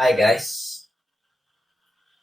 Hi guys,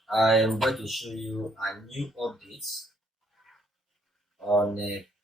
I am going to show you a new update on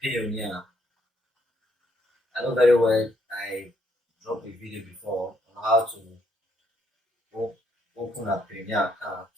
Payoneer. I know very well I dropped a video before on how to open a Payoneer account,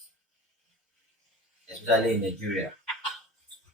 especially in Nigeria,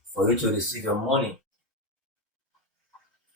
for you to receive your money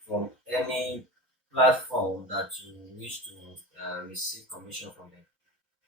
from any platform that you wish to receive commission from them.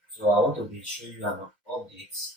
So I want to be showing you an update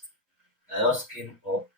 that just came up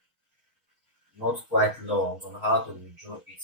not quite long on how to withdraw it.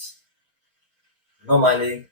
Normally,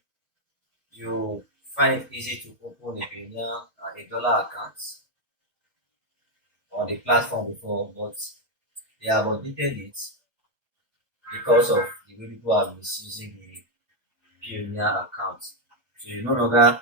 you find it easy to open a Payoneer $1 account on the platform before, but they have updated it because of the way people have misusing the Payoneer account. So you no longer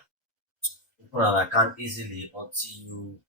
open an account easily until you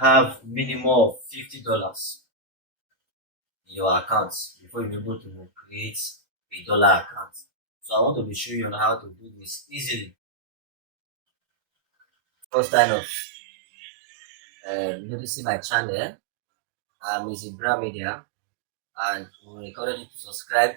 have minimum of $50 in your account before you're able to create a dollar account. So I want to be showing you on how to do this easily. First time of noticing my channel, I'm using Brand Media, and we encourage you to subscribe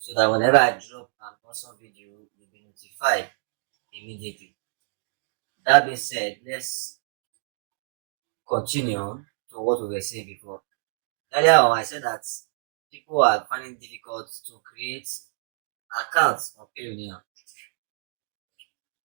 so that whenever I drop an awesome video, you'll be notified immediately. That being said, let's continue to what we were saying before. Earlier on, I said that people are finding it difficult to create accounts on Payoneer.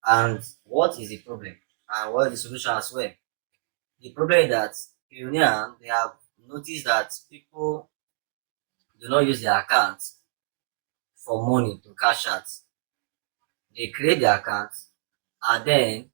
And what is the problem? And what is the solution as well? The problem is that Payoneer, they have noticed that people do not use their accounts for money to cash out. They create the account and then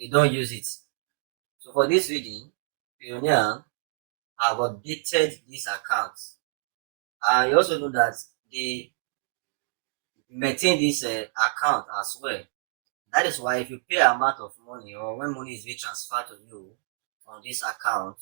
they don't use it. So for this reason, Payoneer have updated this account. And you also know that they maintain this account as well. That is why if you pay amount of money or when money is being transferred to you on this account,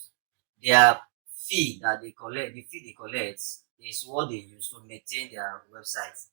their fee that they collect, the fee they collect is what they use to maintain their website.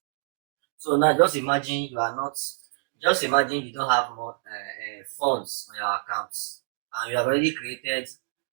So now just imagine you don't have more funds on your accounts and you have already created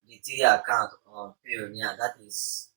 the three account on Payoneer, that is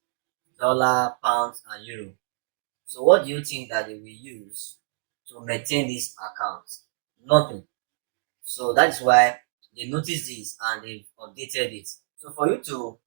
dollar, pounds, and euro. So what do you think that they will use to maintain this account? Nothing. So that's why they noticed this and they updated it. So for you to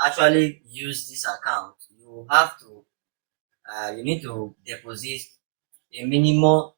actually use this account, you need to deposit a minimum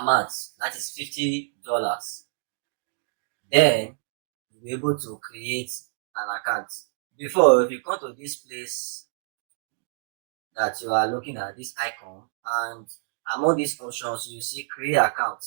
amount, that is $50. Then you'll be able to create an account. Before, if you come to this place that you are looking at, this icon, and among these options you see create account,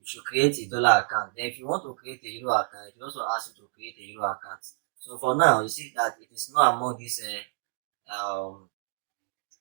you should create a dollar account. Then if you want to create a euro account, it also asks you to create a euro account. So for now, you see that it is not among these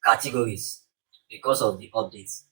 categories because of the updates.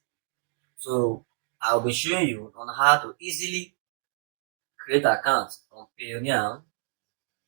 So I'll be showing you on how to easily create account on Payoneer,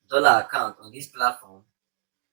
dollar account on this platform,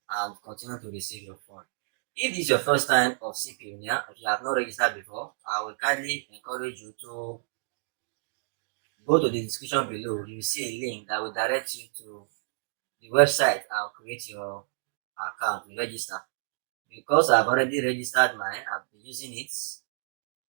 and continue to receive your fund. If this is your first time of seeing Payoneer, if you have not registered before, I will kindly encourage you to go to the description below. You will see a link that will direct you to the website and create your account, register. Because I've already registered mine, I've been using it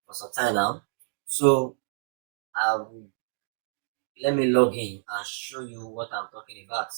for some time now. So let me log in and show you what I'm talking about.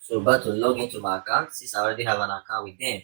So about to log into my account since I already have an account with them.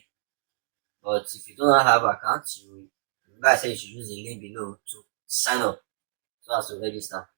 But if you do not have account, remember I said you should use the link below to sign up so as to register.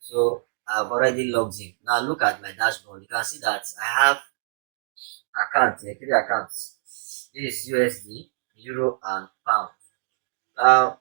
So I've already logged in. Now look at my dashboard. You can see that I have three accounts. This is USD, Euro, and Pound. Now,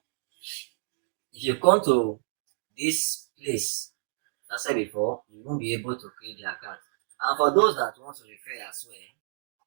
if you come to this place, as I said before, you won't be able to create the account. And for those that want to refer as well,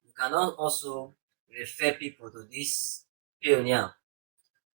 you can also refer people to this Payoneer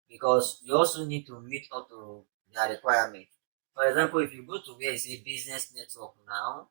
because you also need to meet up to their requirement. For example, if you go to where you say business network now,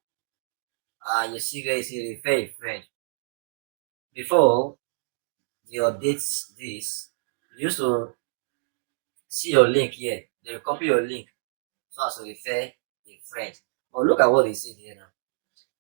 you see where you say refer a friend. Before, they update this. You used to see your link here. They will copy your link so as to refer a friend. But look at what they say here now.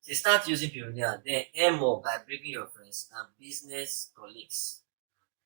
They start using Payoneer, then earn more by bringing your friends and business colleagues.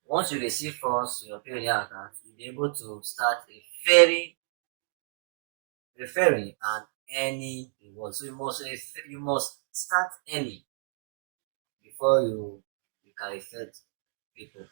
Once you receive funds to your Payoneer account, you'll be able to start referring and earning reward. So you must start earning before you can refer people.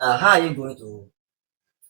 Now, how are you going to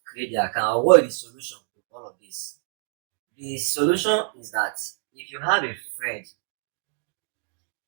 create the account? Or what is the solution to all of this? The solution is that if you have a friend,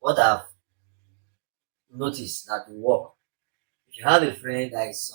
what I've noticed that will work. If you have a friend that is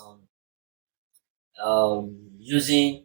using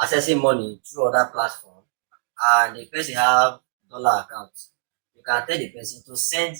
accessing money through other platform and the person have dollar account, you can tell the person to send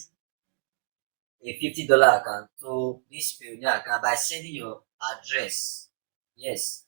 a $50 account to this Payoneer account by sending your address. Yes,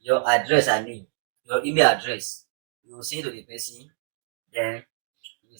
your address, I mean, your email address. You will send to the person, then he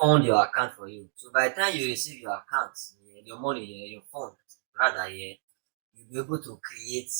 fund your account for you. So by the time you receive your account, your money, your fund, rather, you'll be able to create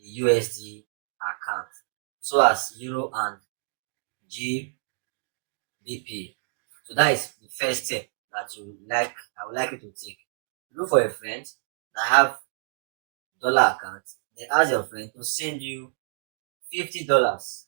a USD account. So as Euro and GBP. So that is the first step that I would like you to take. Look for a friend that have dollar account. Then ask your friend to send you $50.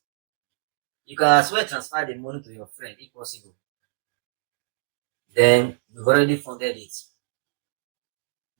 You can as well transfer the money to your friend if possible. Then you've already funded it.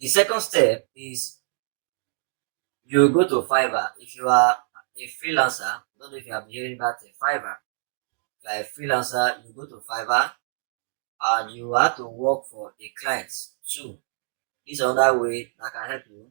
The second step is you go to Fiverr. If you are a freelancer, I don't know if you have been hearing about Fiverr. If you are a freelancer, you go to Fiverr and you have to work for a client too. This is another way that can help you.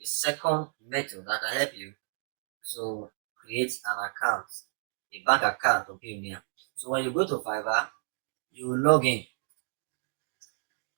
The second method that can help you to create an account, a bank account on Payoneer. So when you go to Fiverr, you will log in.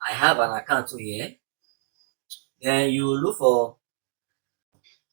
I have an account here. Then you will look for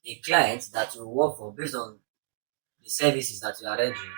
a client that you work for based on the services that you are rendering.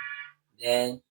Then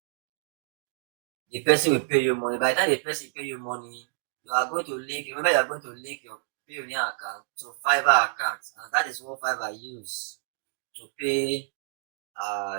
the person will pay you money. By the time the person pay you money, you are going to link. Remember, you are going to link your Payoneer account to Fiverr account, and that is what Fiverr use to pay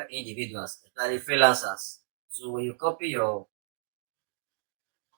individuals, especially freelancers. So when you copy your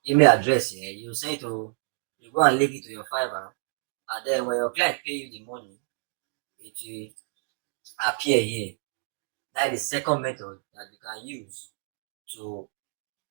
email address here, you go and link it to your Fiverr, and then when your client pay you the money, it will appear here. That is the second method that you can use to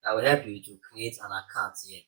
that will help you to create an account here.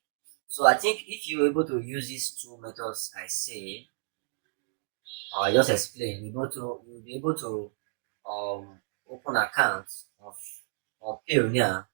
So I think if you're able to use these two methods I say, or I just explain, you'll be able to open accounts of Payoneer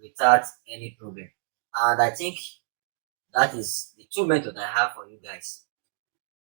without any problem. And I think that is the two methods I have for you guys.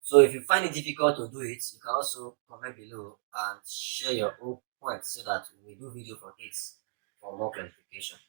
So if you find it difficult to do it, you can also comment below and share your own points so that we do video for this for more clarification.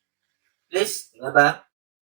Please remember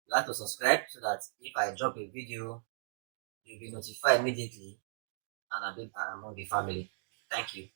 you have to subscribe so that if I drop a video, you'll be notified immediately and I'll be among the family. Thank you.